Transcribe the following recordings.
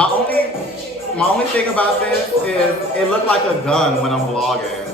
My only thing about this is it looked like a gun when I'm vlogging.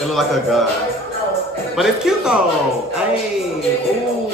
It looked like a gun. But it's cute though. Hey, ooh.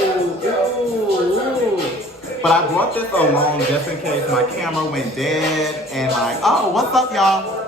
But I brought this along just in case my camera went dead and like, oh, what's up, y'all?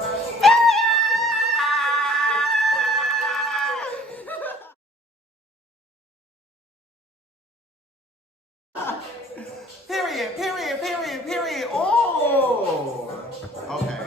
Period. Oh, okay.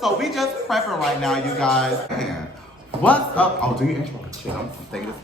So we just prepping right now, you guys. Man, what's up? Oh, do you intro? Shit, I'm thinking this.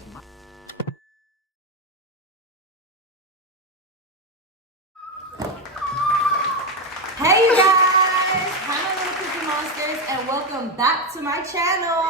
Hey you guys! Hi my little cookie monsters and welcome back to my channel.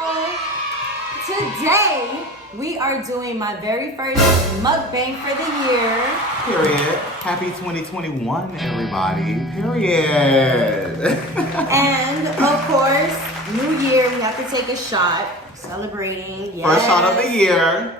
Today we are doing my very first mukbang for the year. Period. Happy 2021, everybody. Period. And of course, New Year, we have to take a shot. Celebrating. Yes. First shot of the year.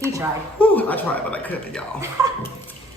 He tried. Whew, I tried, but I couldn't, y'all.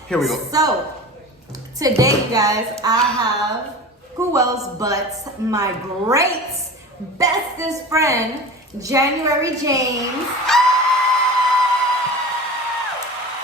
Here we go. So, today, you guys, I have who else but my great bestest friend, Januaryy James.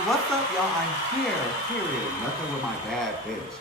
What's up, y'all? I'm here. Period. Nothing with my bad bitch.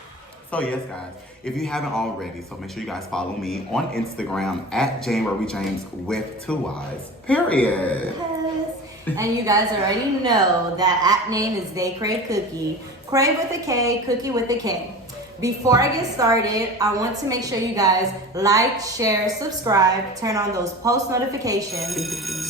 So yes, guys, if you haven't already, so make sure you guys follow me on Instagram at Januaryy James with 2 Y's. Period. Yes. And you guys already know that app name is They Crave Kookie. Crave with a K, Kookie with a K. Before I get started, I want to make sure you guys like, share, subscribe, turn on those post notifications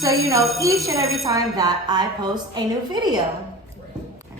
so you know each and every time that I post a new video.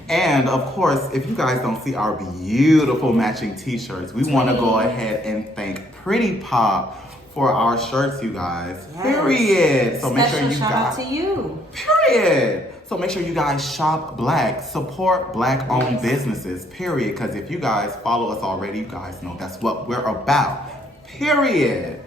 And of course, if you guys don't see our beautiful matching t-shirts, we want to go ahead and thank Pretty Pop for our shirts, you guys. Yes. Period. So make sure Special you shout guys. out to you. Period. So make sure you guys shop black, support black-owned businesses. Period. Because if you guys follow us already, you guys know that's what we're about. Period.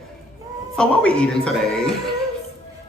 So what we eating today?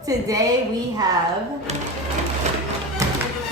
Today we have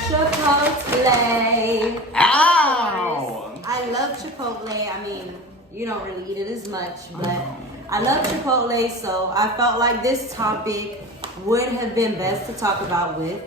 Chipotle. Ow! I love Chipotle. I mean, you don't really eat it as much, but I love Chipotle, so I felt like this topic would have been best to talk about with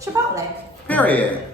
Chipotle. Period.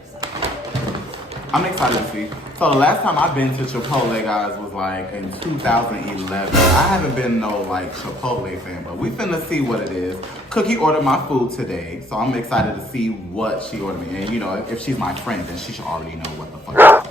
I'm excited to see. So the last time I've been to Chipotle, guys, was like in 2011. I haven't been no like Chipotle fan, but we finna see what it is. Kookie ordered my food today, so I'm excited to see what she ordered me. And you know, if she's my friend, then she should already know what the fuck.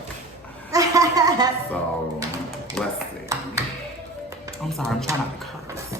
So let's see. I'm sorry, I'm trying not to curse.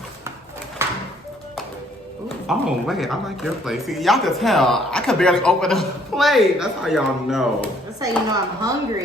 Oh wait, I like your plate. See, y'all can tell I could barely open the plate. That's how y'all know. That's how you know I'm hungry.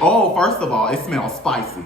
Oh, first of all, it smells spicy.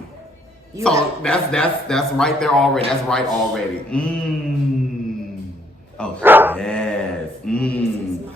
So that's right there already. That's right already. Mmm. Oh yes. Mmm.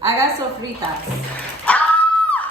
I got sofritas.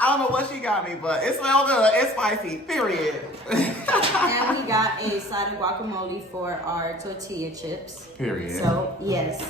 I don't know what she got me, but it smells good. It's spicy. Period. And we got a side of guacamole for our tortilla chips. Period. So yes.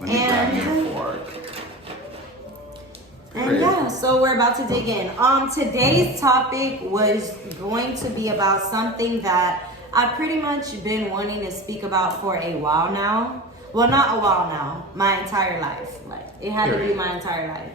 Let me grab me a fork. And yeah, so we're about to dig in. Today's topic was going to be about something that I've pretty much been wanting to speak about for a while now. Well, not a while now, my entire life. Like, it had to be my entire life.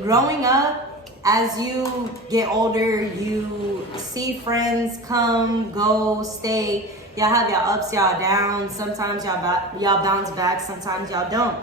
Growing up, as you get older, you see friends come, go, stay. Y'all have y'all ups, y'all downs. Sometimes y'all bounce back, sometimes y'all don't.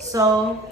So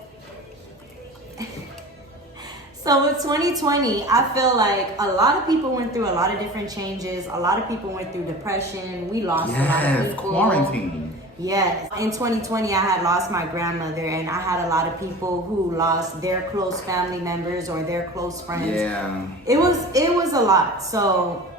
with 2020, I feel like a lot of people went through a lot of different changes. A lot of people went through depression. We lost a lot of people. Quarantine. Yes. In 2020, I had lost my grandmother, and I had a lot of people who lost their close family members or their close friends. Yeah. It was a lot. So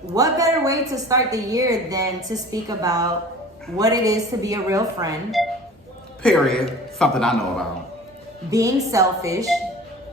what better way to start the year than to speak about what it is to be a real friend? Period. Something I know about. Being selfish,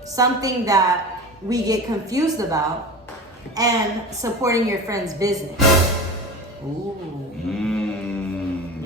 something that we get confused about, and supporting your friend's business. Ooh.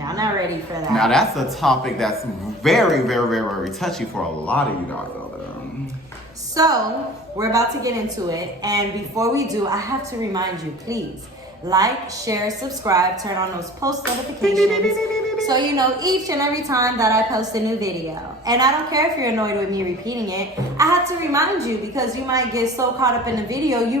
Y'all not ready for that. Now that's a topic that's very, very, very, very touchy for a lot of you guys out there. So, we're about to get into it. And before we do, I have to remind you, please, like, share, subscribe, turn on those post notifications so you know each and every time that I post a new video. And I don't care if you're annoyed with me repeating it. I have to remind you because you might get so caught up in the video, you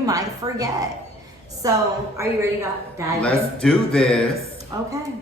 might forget. So, are you ready to dive in? Let's do this. Okay.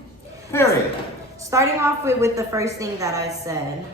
Period. Starting off with the first thing that I said,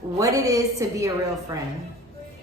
what it is to be a real friend.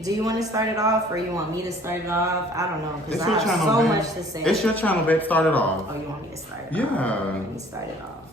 Do you want to start it off or you want me to start it off? I don't know because I have channel, so babe. much to say. It's your channel, babe. Start it off. Oh, you want me to start it off? Yeah. Let me start it off.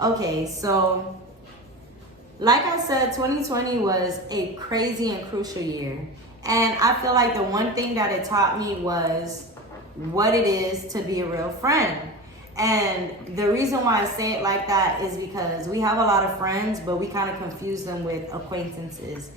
Okay, so like I said, 2020 was a crazy and crucial year. And I feel like the one thing that it taught me was what it is to be a real friend. And the reason why I say it like that is because we have a lot of friends, but we kind of confuse them with acquaintances.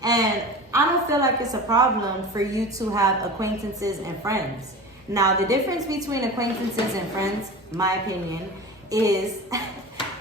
And I don't feel like it's a problem for you to have acquaintances and friends. Now, the difference between acquaintances and friends, my opinion, is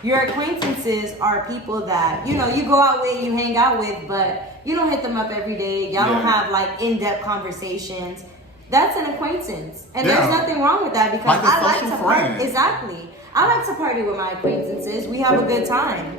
your acquaintances are people that, you know, you go out with, you hang out with, but you don't hit them up every day. Y'all don't have like in-depth conversations. That's an acquaintance. And there's nothing wrong with that because like I like to party. Exactly. I like to party with my acquaintances. We have a good time.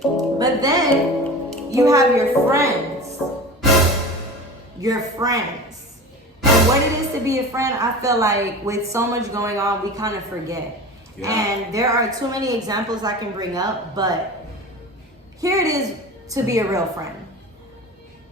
But then you have your friends. Your friends. And what it is to be a friend, I feel like with so much going on, we kind of forget. Yeah. And there are too many examples I can bring up, but here it is to be a real friend.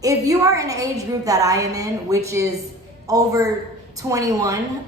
If you are in the age group that I am in, which is over 21,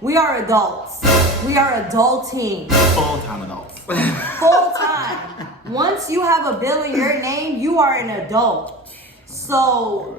we are adults. We are adulting. Full-time adults. Full-time. Once you have a bill in your name, you are an adult. So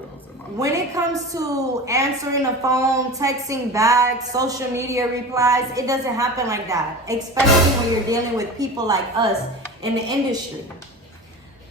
when it comes to answering the phone, texting back, social media replies, it doesn't happen like that, especially when you're dealing with people like us in the industry.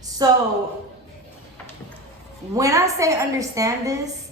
So when I say understand this,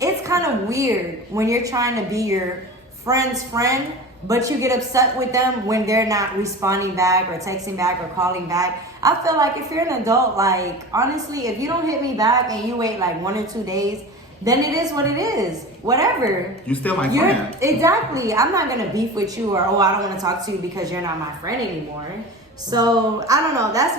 it's kind of weird when you're trying to be your friend's friend, but you get upset with them when they're not responding back or texting back or calling back. I feel like if you're an adult, like, honestly, if you don't hit me back and you wait like 1 or 2 days, then it is what it is. Whatever. You still my friend. Exactly. I'm not going to beef with you or, oh, I don't want to talk to you because you're not my friend anymore. So, I don't know. That's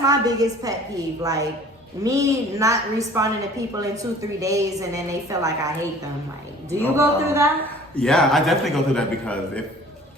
my biggest pet peeve. Like, me not responding to people in 2-3 days and then they feel like I hate them. Like, do you go through that? Yeah, I definitely go through that because if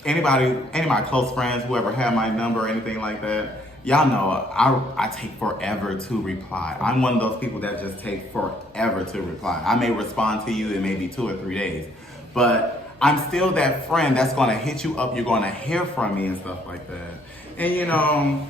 any of my close friends, whoever had my number or anything like that, y'all know I take forever to reply. I'm one of those people that just take forever to reply. I may respond to you in maybe 2 or 3 days, but I'm still that friend that's gonna hit you up. You're gonna hear from me and stuff like that. And you know,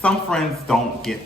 some friends don't get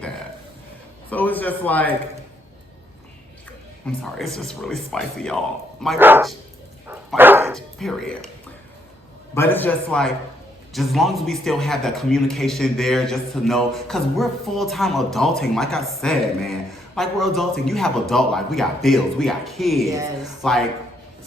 that. So it's just like, I'm sorry, it's just really spicy, y'all. My bitch, period. But it's just like, just as long as we still have that communication there, just to know, because we're full-time adulting, like I said, man. Like, we're adulting. You have adult life. We got bills. We got kids. Yes. Like,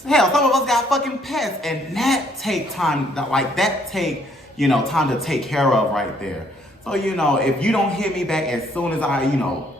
hell, some of us got fucking pets. And that take time, time to take care of right there. So, you know, if you don't hit me back as soon as I,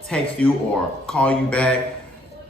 text you or call you back,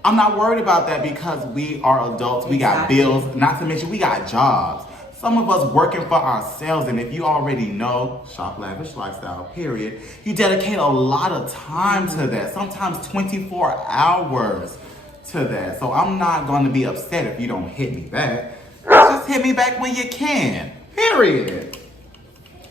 I'm not worried about that because we are adults. We got bills. Not to mention, we got jobs. Some of us working for ourselves, and if you already know, Shop Lavish Lifestyle, period, you dedicate a lot of time to that, sometimes 24 hours to that. So I'm not going to be upset if you don't hit me back. Just hit me back when you can, period.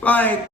Like,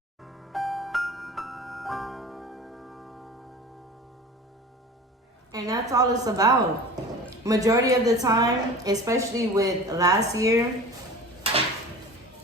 and that's all it's about. Majority of the time, especially with last year,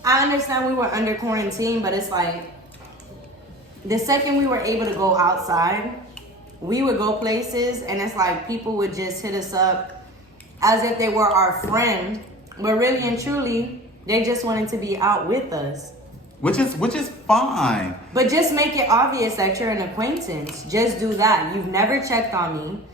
I understand we were under quarantine, but it's like the second we were able to go outside, we would go places and it's like people would just hit us up as if they were our friend, but really and truly, they just wanted to be out with us. Which is fine. But just make it obvious that you're an acquaintance. Just do that. You've never checked on me.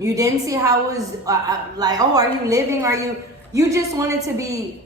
You didn't see how it was like, oh, are you living? You just wanted to be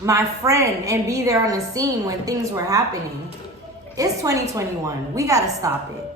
my friend and be there on the scene when things were happening. It's 2021. We gotta stop it.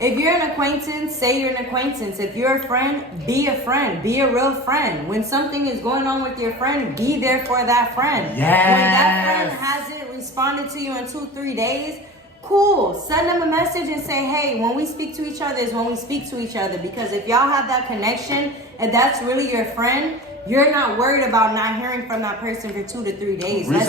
If you're an acquaintance, say you're an acquaintance. If you're a friend, be a friend. Be a real friend. When something is going on with your friend, be there for that friend. Yes. When that friend hasn't responded to you in 2-3 days, cool. Send them a message and say, hey, when we speak to each other is when we speak to each other. Because if y'all have that connection and that's really your friend, you're not worried about not hearing from that person for 2 to 3 days. Reach Let's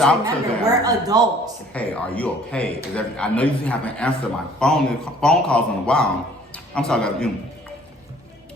out remember, to them. we're adults. Hey, are you okay? Because I know you haven't answered my phone calls in a while. I'm sorry, guys, you.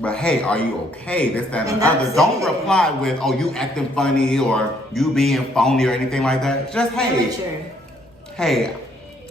But hey, are you okay? This, that, and the other. Don't reply with, oh, you acting funny or you being phony or anything like that. Just, hey, hey,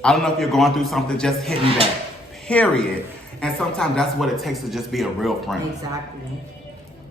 I don't know if you're going through something, just hit me back. Period. And sometimes that's what it takes to just be a real friend. Exactly.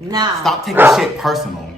Now, stop taking shit personal.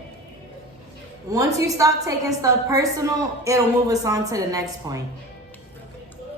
Once you stop taking stuff personal, it'll move us on to the next point.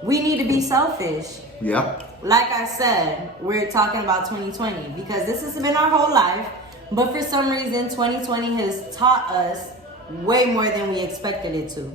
We need to be selfish. Yep. Like I said, we're talking about 2020 because this has been our whole life. But for some reason, 2020 has taught us way more than we expected it to.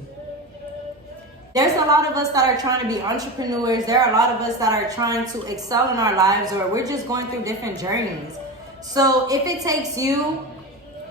There's a lot of us that are trying to be entrepreneurs. There are a lot of us that are trying to excel in our lives, or we're just going through different journeys. So if it takes you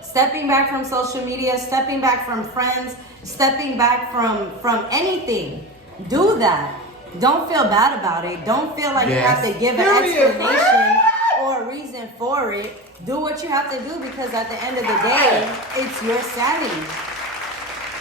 stepping back from social media, stepping back from friends, stepping back from anything, do that. Don't feel bad about it. Don't feel like you have to give an explanation or a reason for it. Do what you have to do because at the end of the day, it's your sanity.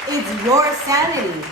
It's your sanity.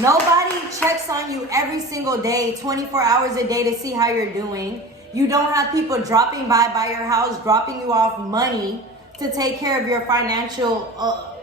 Nobody checks on you every single day, 24 hours a day to see how you're doing. You don't have people dropping by your house, dropping you off money to take care of your financial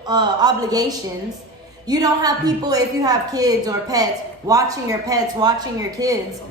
obligations. You don't have people, if you have kids or pets, watching your pets, watching your kids.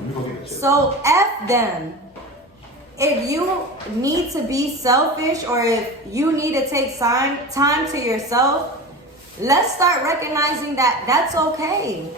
So F them. If you need to be selfish or if you need to take time to yourself, let's start recognizing that that's okay.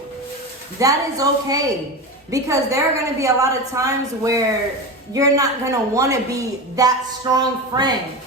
That is okay. Because there are going to be a lot of times where you're not going to want to be that strong friend.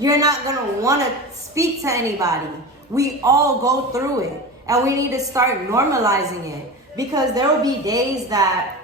You're not going to want to speak to anybody. We all go through it. And we need to start normalizing it. Because there will be days that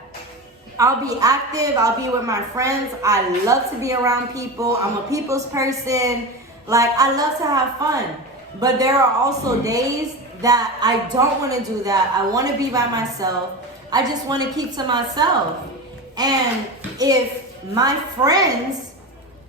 I'll be active. I'll be with my friends. I love to be around people. I'm a people's person. Like, I love to have fun. But there are also days that I don't want to do that. I want to be by myself. I just want to keep to myself. And if my friends,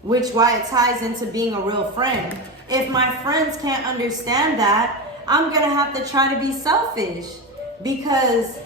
which why it ties into being a real friend, if my friends can't understand that, I'm going to have to try to be selfish. Because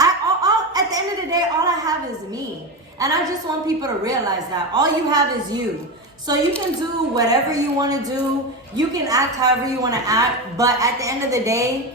at the end of the day, all I have is me. And I just want people to realize that all you have is you. So you can do whatever you want to do. You can act however you want to act. But at the end of the day,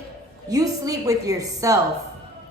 you sleep with yourself.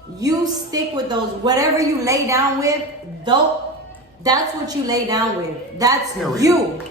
You stick with those, whatever you lay down with, though, that's what you lay down with. That's you.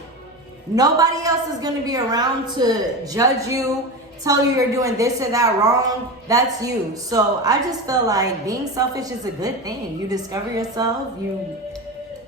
Nobody else is going to be around to judge you, tell you you're doing this or that wrong. That's you. So I just feel like being selfish is a good thing. You discover yourself. You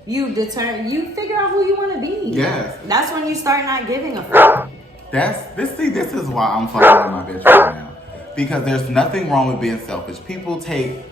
figure out who you want to be. Yes. That's when you start not giving a fuck. This is why I'm fucking with my bitch right now. Because there's nothing wrong with being selfish. People take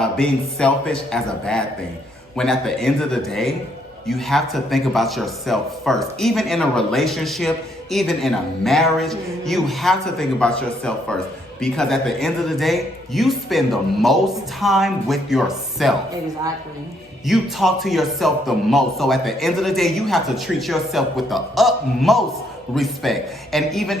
being selfish as a bad thing. When at the end of the day, you have to think about yourself first. Even in a relationship, even in a marriage, you have to think about yourself first. Because at the end of the day, you spend the most time with yourself. Exactly. You talk to yourself the most. So at the end of the day, you have to treat yourself with the utmost respect. And even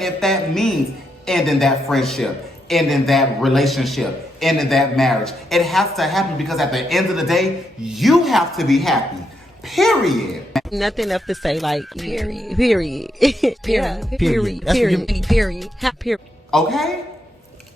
if that means ending that friendship, ending that relationship, ending that marriage, it has to happen because at the end of the day, you have to be happy. Period. Nothing else to say, like, Period. Period. Period. Okay?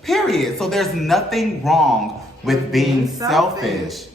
Period. So there's nothing wrong with being selfish.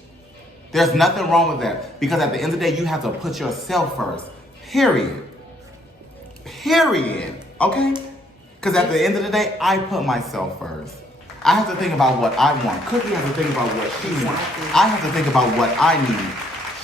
There's nothing wrong with that. Because at the end of the day, you have to put yourself first. Period. Period. Okay? Because at the end of the day, I put myself first. I have to think about what I want. Cookie has to think about what she wants. I have to think about what I need.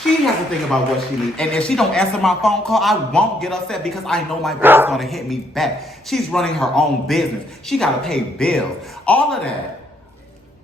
She has to think about what she needs. And if she don't answer my phone call, I won't get upset because I know my bitch is gonna hit me back. She's running her own business. She gotta pay bills. All of that.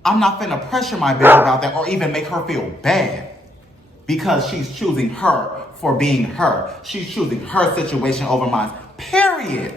I'm not finna pressure my bitch about that or even make her feel bad. Because she's choosing her for being her. She's choosing her situation over mine. Period.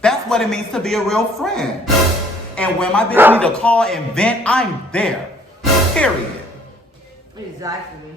That's what it means to be a real friend. And when my bitch need to call and vent, I'm there. Period. Exactly.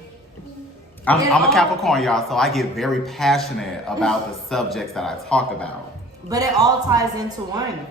I'm a Capricorn, y'all, so I get very passionate about the subjects that I talk about. But it all ties into one.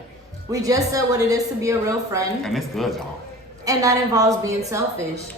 We just said what it is to be a real friend. And it's good, y'all. And that involves being selfish.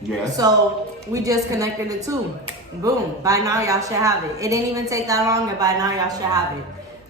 Yes. So we just connected the two. Boom. By now y'all should have it. It didn't even take that long, and by now y'all should have it.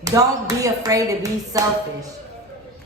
Don't be afraid to be selfish.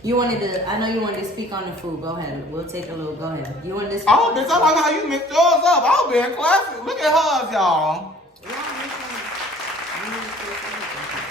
I know you wanted to speak on the food. Go ahead. We'll take a little. Go ahead. You wanted to speak? Oh, bitch, I like how you mixed yours up. I'm being classic. Look at hers, y'all.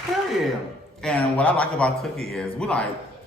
Period. And what I like about Kookie is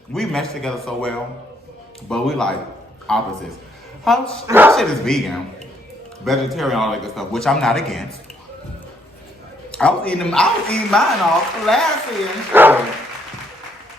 we mesh together so well, but we like opposites. Her shit is vegan, vegetarian, all that good stuff, which I'm not against. I was eating mine all classy and shit.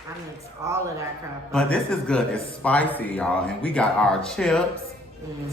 I mix all of that crap up. But this is good. It's spicy, y'all. And we got our chips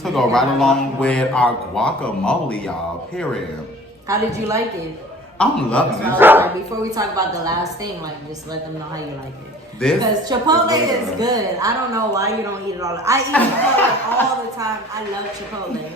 to go right along with our guacamole, y'all. Period. How did you like it? I'm loving So this. before we talk about the last thing, just let them know how you like it. This Because Chipotle is good. I don't know why you don't eat it all. I eat Chipotle all the time. I love Chipotle.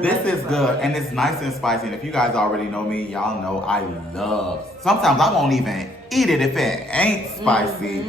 This is good, and it's nice and spicy. And if you guys already know me, y'all know I love. Sometimes I won't even eat it if it ain't spicy.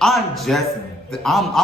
I'm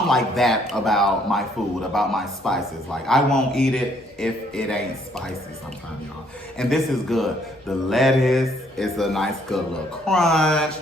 like that about my food, about my spices. Like I won't eat it if it ain't spicy sometimes, y'all. And this is good. The lettuce is a nice, good little crunch.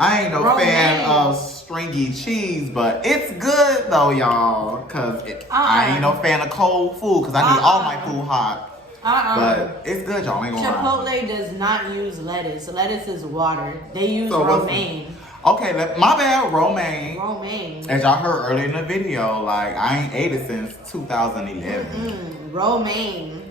I ain't no fan of stringy cheese, but it's good though, y'all. Cause I ain't no fan of cold food, cause I need all my food hot. But it's good, y'all. Ain't gonna lie. Chipotle does not use lettuce. Lettuce is water. They use romaine. Okay, my bad, romaine. Romaine. As y'all heard earlier in the video, I ain't ate it since 2011. Romaine.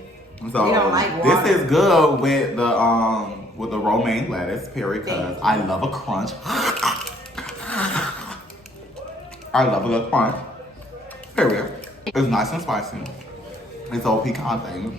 So we don't like water. This is good with the romaine lettuce, period, because I love a crunch. I love a good crunch, period. It's nice and spicy. It's old picante.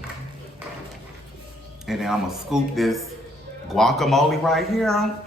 And then I'm gonna scoop this guacamole right here.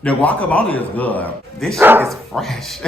The guacamole is good. This shit is fresh.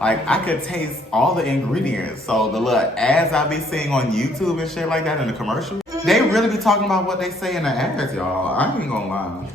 I could taste all the ingredients. So the little ads I be seeing on YouTube and shit like that in the commercials, they really be talking about what they say in the ads, y'all. I ain't gonna lie.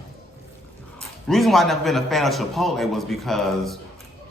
Reason why I never been a fan of Chipotle was because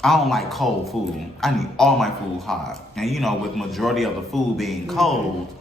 I don't like cold food. I need all my food hot. And with majority of the food being cold,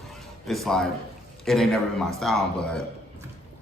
it's it ain't never been my style, but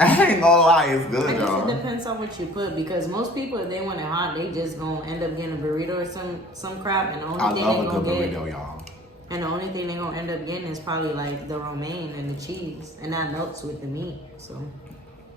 I ain't gonna lie, it's good, y'all. It depends on what you put, because most people, if they want it hot, they just gonna end up getting a burrito or some crap, and the only thing they gonna get, burrito, y'all. And the only thing they gonna end up getting is probably the romaine and the cheese, and that melts with the meat. So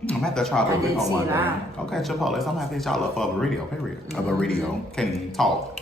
I'm gonna have to try a burrito one day. that. Okay, Chipotle, so I'm gonna have to hit y'all up for a burrito, period. A burrito. Can't even talk.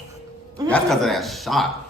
That's because of that shot.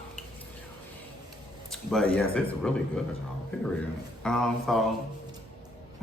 But yes, it's really good, y'all, period. So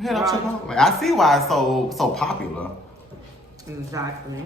hit up Chipotle. I see why it's so popular. Exactly.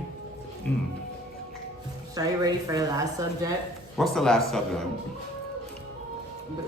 So are you ready for the last subject? What's the last subject?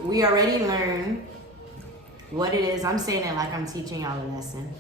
We already learned what it is. I'm saying it like I'm teaching y'all a lesson.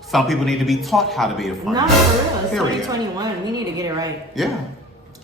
Some people need to be taught how to be a friend. No, for real. It's period. 2021. We need to get it right. Yeah.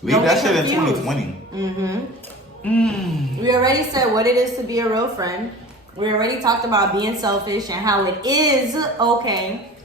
Leave that shit in 2020. We already said what it is to be a real friend. We already talked about being selfish and how it is okay.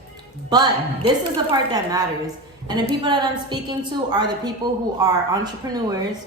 But this is the part that matters. And the people that I'm speaking to are the people who are entrepreneurs.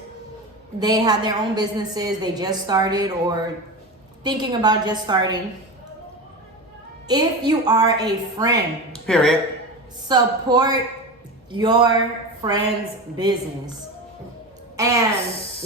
They have their own businesses. They just started or thinking about just starting. If you are a friend, period, support your friend's business. And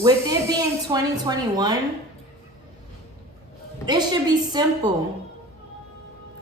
with it being 2021, it should be simple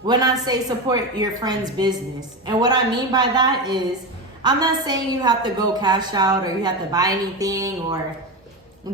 when I say support your friend's business. And what I mean by that is, I'm not saying you have to go cash out or you have to buy anything or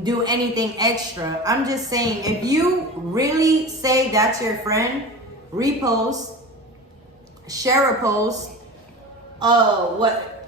do anything extra. I'm just saying, if you really say that's your friend, repost, share a post,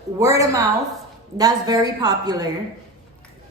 word of mouth, that's very popular.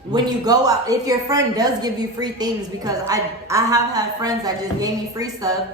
When you go out, if your friend does give you free things, because I have had friends that just gave me free stuff,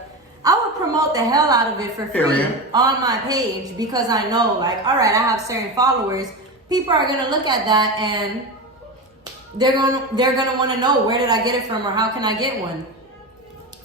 I would promote the hell out of it for free on my page, because I know, like, all right, I have certain followers. People are gonna look at that and they're gonna want to know, where did I get it from, or how can I get one?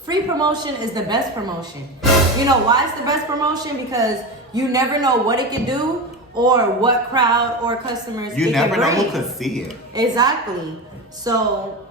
Free promotion is the best promotion. You know why it's the best promotion? Because you never know what it can do or what crowd or customers you it never can know bring. who could see it. Exactly. So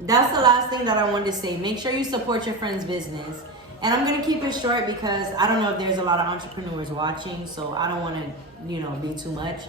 that's the last thing that I wanted to say. Make sure you support your friend's business. And I'm gonna keep it short because I don't know if there's a lot of entrepreneurs watching, so I don't want to, be too much.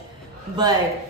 But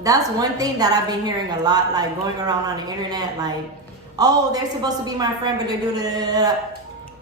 that's one thing that I've been hearing a lot, like going around on the internet, like, oh, they're supposed to be my friend, but they're doing it.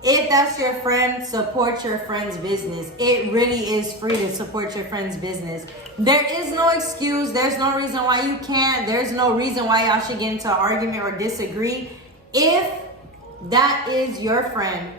If that's your friend, support your friend's business. It really is free to support your friend's business. There is no excuse. There's no reason why you can't. There's no reason why y'all should get into an argument or disagree. If that is your friend,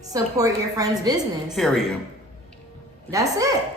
support your friend's business. Period. That's it.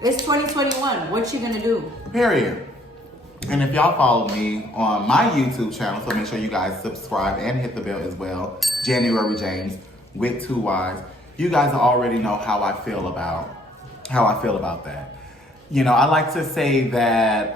It's 2021. What you gonna do? Period. And if y'all follow me on my YouTube channel, so make sure you guys subscribe and hit the bell as well. Januaryy James with 2 Y's. You guys already know how I feel about that. I like to say that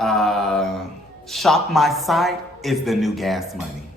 shop my site is the new gas money.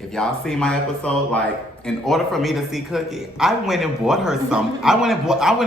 If y'all see my episode, like, in order for me to see Kookie, I went and bought her some. I went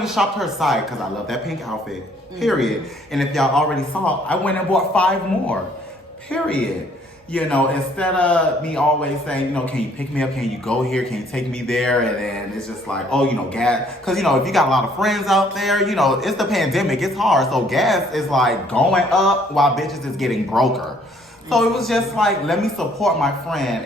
and shopped her site because I love that pink outfit. Period. And if y'all already saw, I went and bought 5 more. Period. Instead of me always saying, can you pick me up? Can you go here? Can you take me there? And then it's just like, gas. Because, if you got a lot of friends out there, it's the pandemic. It's hard. So gas is like going up while bitches is getting broker. So it was just like, let me support my friend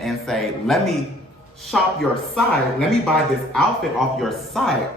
and say, let me shop your site. Let me buy this outfit off your site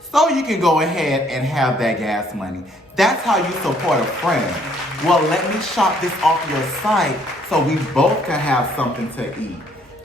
so you can go ahead and have that gas money. That's how you support a friend. Well, let me shop this off your site so we both can have something to eat.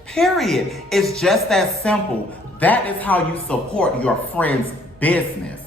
Period. It's just that simple. That is how you support your friend's business.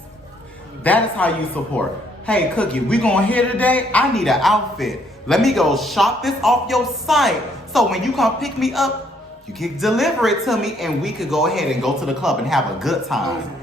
That is how you support. Hey, Kookie, we going here today? I need an outfit. Let me go shop this off your site so when you come pick me up, you can deliver it to me and we could go ahead and go to the club and have a good time.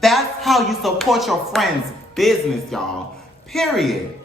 That's how you support your friend's business, y'all. Period.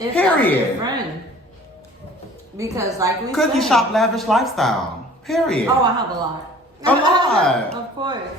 If Period. That's your friend. Because like we Kookie said, shop lavish lifestyle. Period. Oh, I have a lot. A lot. Of course.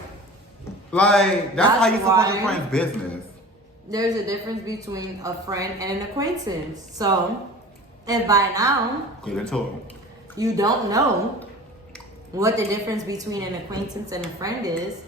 Like, that's how you support why your friend's business. There's a difference between a friend and an acquaintance. So, if by now Get into it. you don't know what the difference between an acquaintance and a friend is,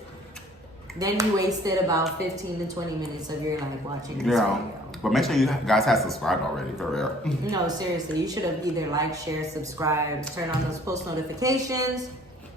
then you wasted about 15 to 20 minutes of your life watching this video. But make sure you guys have subscribed already, for real. No, seriously, you should have either liked, shared, subscribed, turn on those post notifications.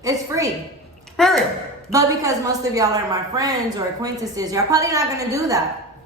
It's free. Period. But because most of y'all are my friends or acquaintances, y'all probably not gonna do that.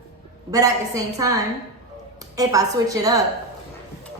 But at the same time, if I switch it up,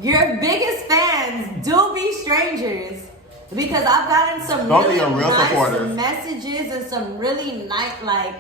your biggest fans do be strangers. Because I've gotten some really nice supporters. Messages and some really nice, like,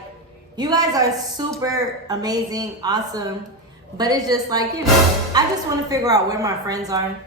you guys are super amazing, awesome. But it's just like, I just want to figure out where my friends are.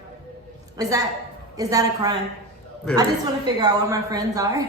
Is that a crime? Really? I just want to figure out where my friends are.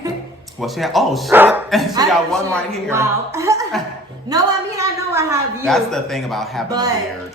Well, she got one right here. Wow. No, I know I have you. That's the thing about having a beard.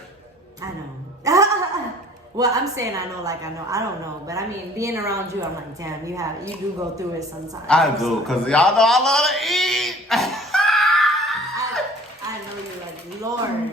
I know. Well, I'm saying I know, like I know. I don't know. But I mean, being around you, I'm like, damn, you do go through it sometimes. I do, because y'all know I love to eat. I know you like, Lord.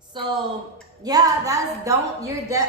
So, yeah,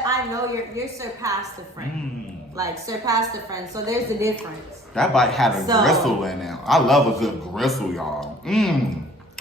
I know you're surpassed a friend. Like, surpassed a friend. So there's a difference. That bite had a gristle in it. I love a good gristle, y'all.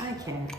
I can't.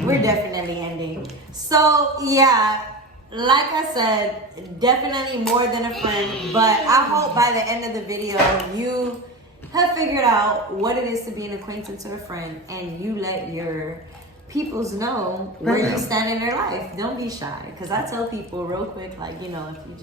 We're definitely ending. So, yeah, like I said, definitely more than a friend. But I hope by the end of the video, you have figured out what it is to be an acquaintance or a friend, and you let your peoples know where you stand in their life. Don't be shy, because I tell people real quick, like, if you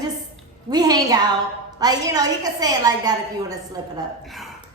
just, we hang out. Like, you can say it like that if you want to slip it up.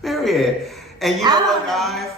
Period. And you know what, guys?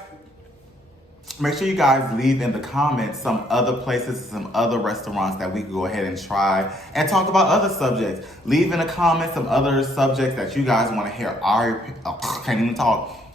Make sure you guys leave in the comments some other places, some other restaurants that we could go ahead and try and talk about other subjects. Leave in the comments some other subjects that you guys want to hear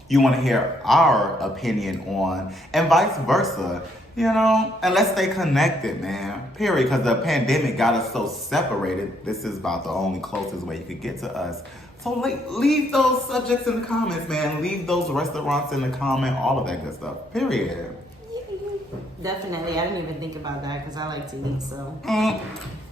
you want to hear our opinion on, and vice versa. And let's stay connected, man. Period. Because the pandemic got us so separated. This is about the only closest way you could get to us. So leave those subjects in the comments, man. Leave those restaurants in the comment, all of that good stuff. Period. Definitely. I didn't even think about that because I like to eat, so.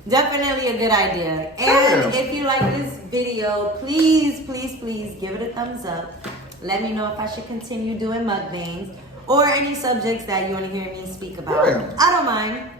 Definitely a good idea. And if you like this video, please, please, please give it a thumbs up. Let me know if I should continue doing mukbangs or any subjects that you want to hear me speak about. I don't mind.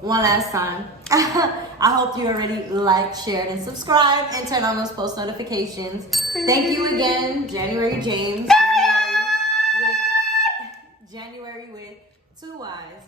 One last time. I hope you already liked, shared, and subscribed, and turn on those post notifications. Thank you again, Januaryy James. Januaryy with 2 Y's,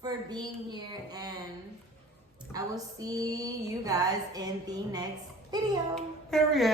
for being here, and I will see you guys in the next video. Period.